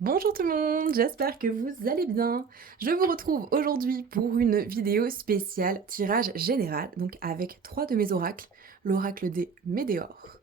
Bonjour tout le monde, j'espère que vous allez bien. Je vous retrouve aujourd'hui pour une vidéo spéciale tirage général, donc avec trois de mes oracles, l'oracle des météores,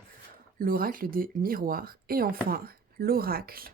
l'oracle des miroirs et enfin l'oracle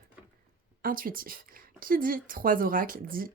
intuitif. Qui dit trois oracles dit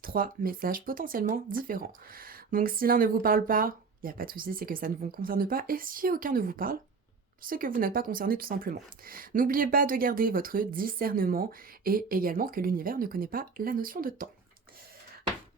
trois messages potentiellement différents. Donc si l'un ne vous parle pas, il n'y a pas de souci, c'est que ça ne vous concerne pas, et si aucun ne vous parle, c'est que vous n'êtes pas concerné tout simplement. N'oubliez pas de garder votre discernement et également que l'univers ne connaît pas la notion de temps.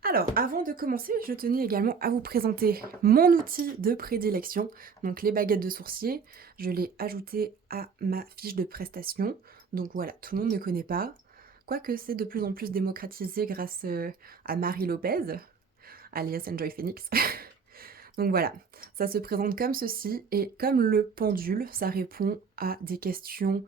Alors, avant de commencer, je tenais également à vous présenter mon outil de prédilection, donc les baguettes de sourcier. Je l'ai ajouté à ma fiche de prestation, donc voilà, tout le monde ne connaît pas, quoique c'est de plus en plus démocratisé grâce à Marie Lopez, alias Enjoy Phoenix. Donc voilà, ça se présente comme ceci, et comme le pendule, ça répond à des questions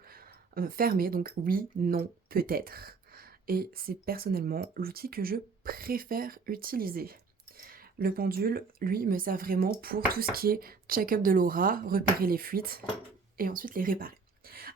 fermées, donc oui, non, peut-être. Et c'est personnellement l'outil que je préfère utiliser. Le pendule, lui, me sert vraiment pour tout ce qui est check-up de l'aura, repérer les fuites, et ensuite les réparer.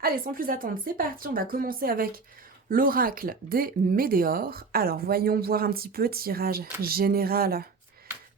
Allez, sans plus attendre, c'est parti, on va commencer avec l'oracle des météores. Alors, voyons voir un petit peu, tirage général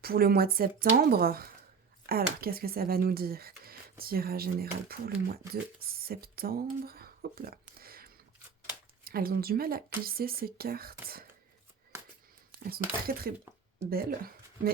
pour le mois de septembre. Alors, qu'est-ce que ça va nous dire? Tirage général pour le mois de septembre. Hop là. Elles ont du mal à glisser ces cartes. Elles sont très très belles. Mais,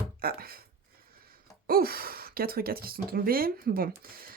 ouf, 4 cartes qui sont tombées. Bon.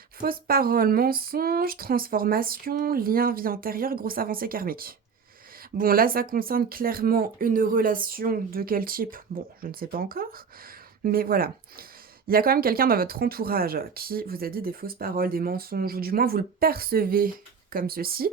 Fausse parole, mensonge, transformation, lien, vie antérieure, grosse avancée karmique. Bon, là, ça concerne clairement une relation de quel type? Bon, je ne sais pas encore. Mais voilà. Il y a quand même quelqu'un dans votre entourage qui vous a dit des fausses paroles, des mensonges, ou du moins vous le percevez comme ceci.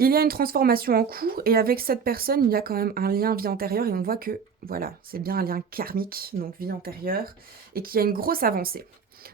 Il y a une transformation en cours, et avec cette personne, il y a quand même un lien vie antérieure, et on voit que, voilà, c'est bien un lien karmique, donc vie antérieure, et qu'il y a une grosse avancée.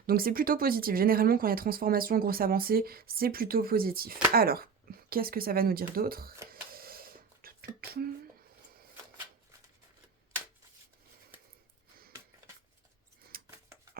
Donc c'est plutôt positif. Généralement, quand il y a transformation, grosse avancée, c'est plutôt positif. Alors, qu'est-ce que ça va nous dire d'autre?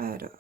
Alors,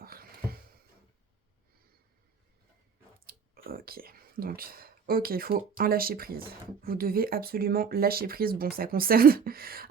ok, donc, ok, il faut un lâcher-prise. Vous devez absolument lâcher prise. Bon, ça concerne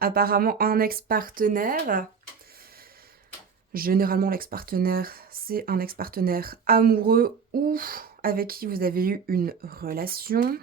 apparemment un ex-partenaire. Généralement, l'ex-partenaire, c'est un ex-partenaire amoureux ou avec qui vous avez eu une relation.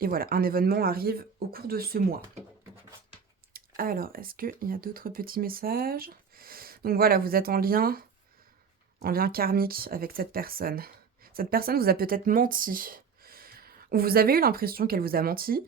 Et voilà, un événement arrive au cours de ce mois. Alors, est-ce qu'il y a d'autres petits messages? Donc voilà, vous êtes en lien karmique avec cette personne. Cette personne vous a peut-être menti, ou vous avez eu l'impression qu'elle vous a menti,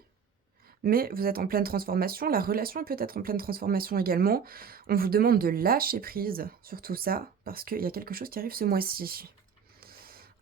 mais vous êtes en pleine transformation, la relation est peut-être en pleine transformation également. On vous demande de lâcher prise sur tout ça, parce qu'il y a quelque chose qui arrive ce mois-ci.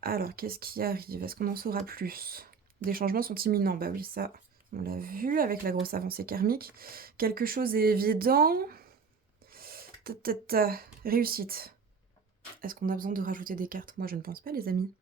Alors, qu'est-ce qui arrive? Est-ce qu'on en saura plus? Des changements sont imminents, bah oui, ça, on l'a vu avec la grosse avancée karmique. Quelque chose est évident. Réussite. Est-ce qu'on a besoin de rajouter des cartes? Moi, je ne pense pas, les amis.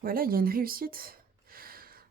Voilà, il y a une réussite.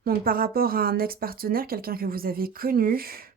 Donc, par rapport à un ex-partenaire, quelqu'un que vous avez connu.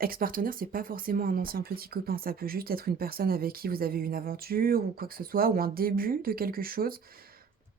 Ex-partenaire, c'est pas forcément un ancien petit copain. Ça peut juste être une personne avec qui vous avez eu une aventure ou quoi que ce soit, ou un début de quelque chose.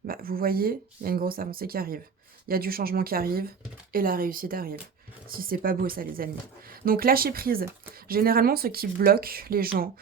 Bah, vous voyez, il y a une grosse avancée qui arrive. Il y a du changement qui arrive et la réussite arrive. Si c'est pas beau ça, les amis. Donc, lâcher prise. Généralement, ce qui bloque les gens,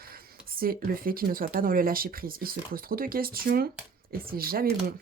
c'est le fait qu'ils ne soient pas dans le lâcher prise. Ils se posent trop de questions et c'est jamais bon.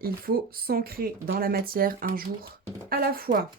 Il faut s'ancrer dans la matière un jour à la fois.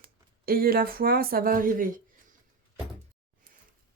Ayez la foi, ça va arriver.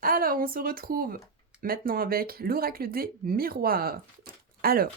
Alors, on se retrouve maintenant avec l'oracle des miroirs. Alors,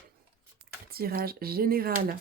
tirage général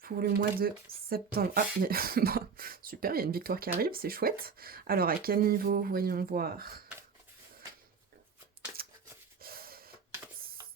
pour le mois de septembre. Ah, bon, super, il y a une victoire qui arrive, c'est chouette. Alors, à quel niveau? Voyons voir.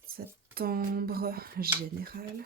Septembre général.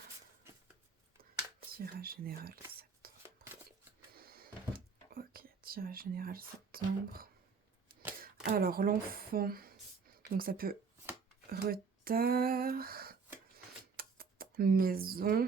Tirage général septembre. Ok, tirage général septembre. Alors, l'enfant. Donc, ça peut retard. Maison.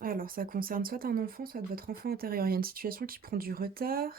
Alors, ça concerne soit un enfant, soit votre enfant intérieur. Il y a une situation qui prend du retard.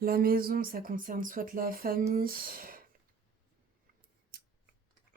La maison, ça concerne soit la famille,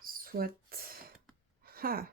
soit... Ah.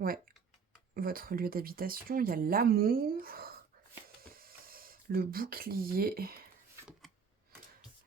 Ouais. votre lieu d'habitation, il y a l'amour, le bouclier,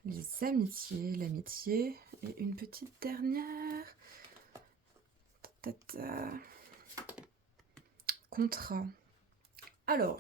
les amitiés, l'amitié et une petite dernière. Tata. Contrat. Alors,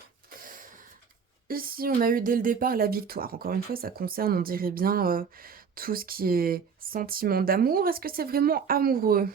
ici on a eu dès le départ la victoire. Encore une fois, ça concerne, on dirait bien, tout ce qui est sentiment d'amour. Est-ce que c'est vraiment amoureux?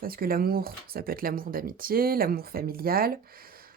Parce que l'amour, ça peut être l'amour d'amitié, l'amour familial,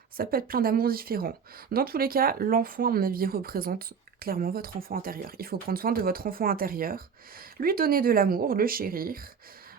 ça peut être plein d'amours différents. Dans tous les cas, l'enfant, à mon avis, représente clairement votre enfant intérieur. Il faut prendre soin de votre enfant intérieur, lui donner de l'amour, le chérir,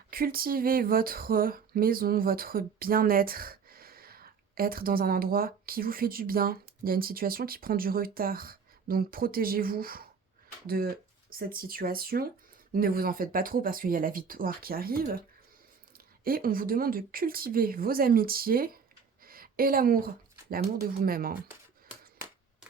cultiver votre maison, votre bien-être, être dans un endroit qui vous fait du bien. Il y a une situation qui prend du retard, donc protégez-vous de cette situation. Ne vous en faites pas trop parce qu'il y a la victoire qui arrive. Et on vous demande de cultiver vos amitiés et l'amour. L'amour de vous-même. Hein.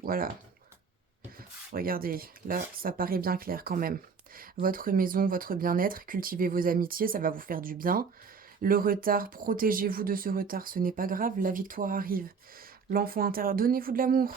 Voilà. Regardez, là, ça paraît bien clair quand même. Votre maison, votre bien-être, cultivez vos amitiés, ça va vous faire du bien. Le retard, protégez-vous de ce retard, ce n'est pas grave, la victoire arrive. L'enfant intérieur, donnez-vous de l'amour.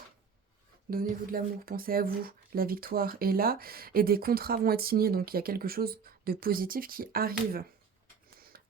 Donnez-vous de l'amour, pensez à vous. La victoire est là et des contrats vont être signés, donc il y a quelque chose de positif qui arrive.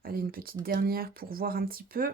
Allez, une petite dernière pour voir un petit peu.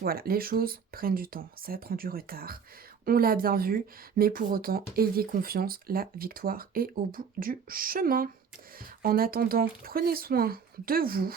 Voilà, les choses prennent du temps, ça prend du retard. On l'a bien vu, mais pour autant, ayez confiance, la victoire est au bout du chemin. En attendant, prenez soin de vous.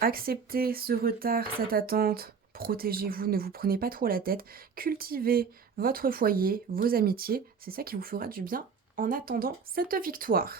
Acceptez ce retard, cette attente. Protégez-vous, ne vous prenez pas trop la tête. Cultivez votre foyer, vos amitiés. C'est ça qui vous fera du bien en attendant cette victoire.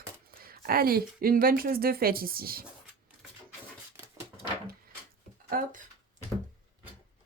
Allez, une bonne chose de faite ici. Hop.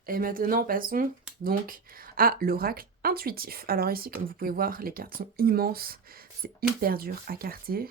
Et maintenant, passons donc à l'oracle intuitif. Alors ici, comme vous pouvez voir, les cartes sont immenses. C'est hyper dur à carter.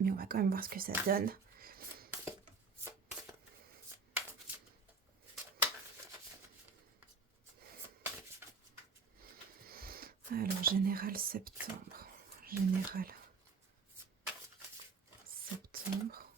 Mais on va quand même voir ce que ça donne. Alors, général septembre. Général septembre.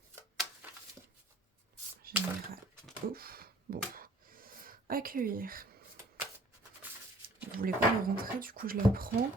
Général. Ouf. Bon. Accueillir. Je ne voulais pas le rentrer, du coup je la prends.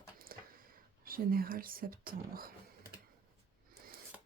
Général septembre.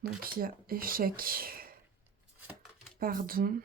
Donc il y a échec. Pardon.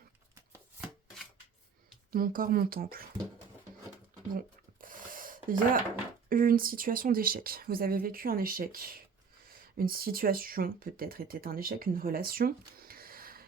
Mon corps, mon temple. Bon. Il y a une situation d'échec. Vous avez vécu un échec. Une situation peut-être était un échec, une relation.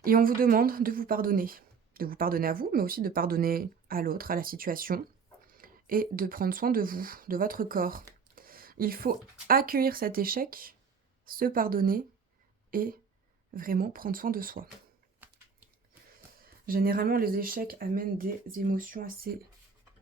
Et on vous demande de vous pardonner. De vous pardonner à vous, mais aussi de pardonner à l'autre, à la situation. Et de prendre soin de vous, de votre corps. Il faut accueillir cet échec, se pardonner et vraiment prendre soin de soi. Généralement, les échecs amènent des émotions assez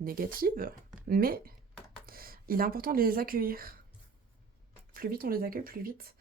négatives, mais il est important de les accueillir. Plus vite on les accueille, plus vite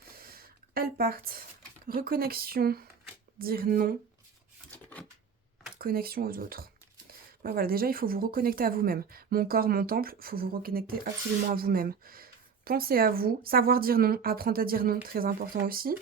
elles partent. Reconnexion, dire non, connexion aux autres. Voilà, déjà il faut vous reconnecter à vous-même. Mon corps, mon temple, il faut vous reconnecter absolument à vous-même. Pensez à vous, savoir dire non, apprendre à dire non, très important aussi.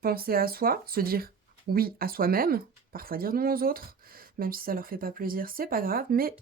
Penser à soi, se dire oui à soi-même, parfois dire non aux autres, même si ça leur fait pas plaisir, c'est pas grave, mais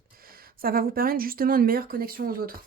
ça va vous permettre justement une meilleure connexion aux autres.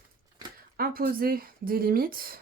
Imposer des limites,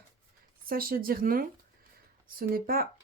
sachez dire non, ce n'est pas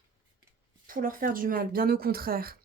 pour leur faire du mal, bien au contraire.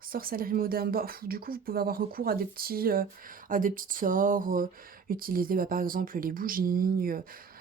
Sorcellerie moderne, bah, du coup vous pouvez avoir recours à des petites sorts, utiliser par exemple les bougies,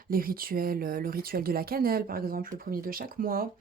les rituels, le rituel de la cannelle par exemple, le premier de chaque mois.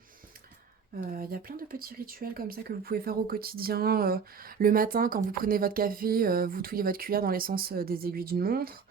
Il y a plein de petits rituels comme ça que vous pouvez faire au quotidien. Le matin, quand vous prenez votre café, vous touillez votre cuillère dans l'essence des aiguilles d'une montre.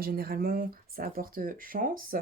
Généralement, ça apporte chance.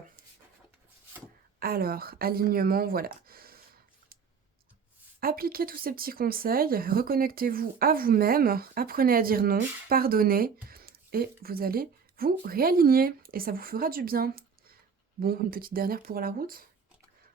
Alors, alignement, voilà. Appliquez tous ces petits conseils, reconnectez-vous à vous-même, apprenez à dire non, pardonnez, et vous allez vous réaligner, et ça vous fera du bien. Bon, une petite dernière pour la route,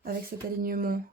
avec cet alignement.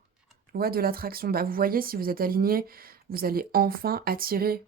Loi de l'attraction, bah vous voyez, si vous êtes aligné, vous allez enfin attirer.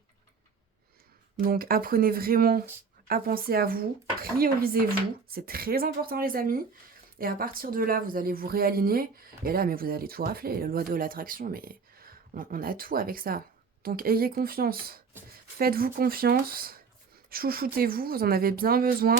Donc apprenez vraiment à penser à vous, priorisez-vous, c'est très important les amis. Et à partir de là, vous allez vous réaligner. Et là, mais vous allez tout rafler, la loi de l'attraction, mais on a tout avec ça. Donc ayez confiance. Faites-vous confiance, chouchoutez-vous, vous en avez bien besoin.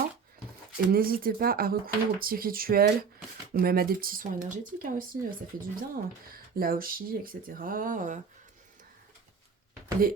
Et n'hésitez pas à recourir aux petits rituels, ou même à des petits soins énergétiques hein, aussi, ça fait du bien. L'aoshi, etc.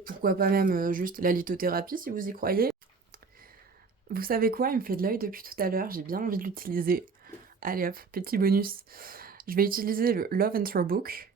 Pourquoi pas même juste la lithothérapie si vous y croyez. Vous savez quoi, il me fait de l'œil depuis tout à l'heure, j'ai bien envie de l'utiliser. Allez hop, petit bonus. Je vais utiliser le Love and Throw Book.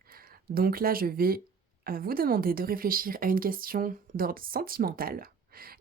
Donc là, je vais vous demander de réfléchir à une question d'ordre sentimental.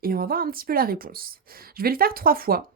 Et on va voir un petit peu la réponse. Je vais le faire 3 fois.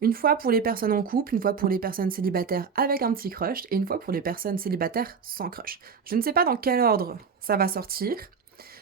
Une fois pour les personnes en couple, une fois pour les personnes célibataires avec un petit crush, et une fois pour les personnes célibataires sans crush. Je ne sais pas dans quel ordre ça va sortir.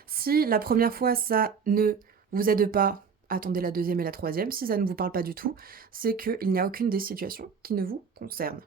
Si la première fois ça ne vous aide pas, attendez la deuxième et la troisième. Si ça ne vous parle pas du tout, c'est qu'il n'y a aucune des situations qui ne vous concerne.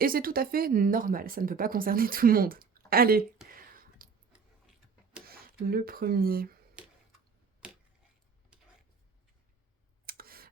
Et c'est tout à fait normal, ça ne peut pas concerner tout le monde. Allez, le premier.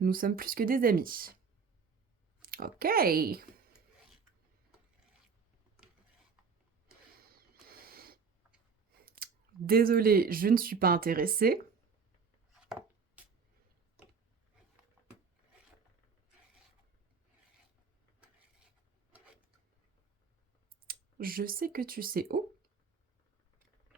Nous sommes plus que des amis. Ok. Désolée, je ne suis pas intéressée. Je sais que tu sais. Oh,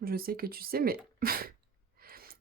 je sais que tu sais, mais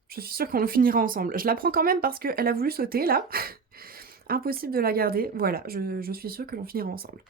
je suis sûre qu'on le finira ensemble. Je la prends quand même parce qu'elle a voulu sauter, là. Impossible de la garder. Voilà, je suis sûre que l'on finira ensemble.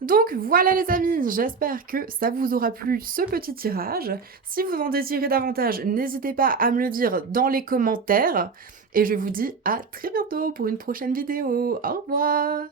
Donc voilà les amis, j'espère que ça vous aura plu ce petit tirage. Si vous en désirez davantage, n'hésitez pas à me le dire dans les commentaires. Et je vous dis à très bientôt pour une prochaine vidéo. Au revoir!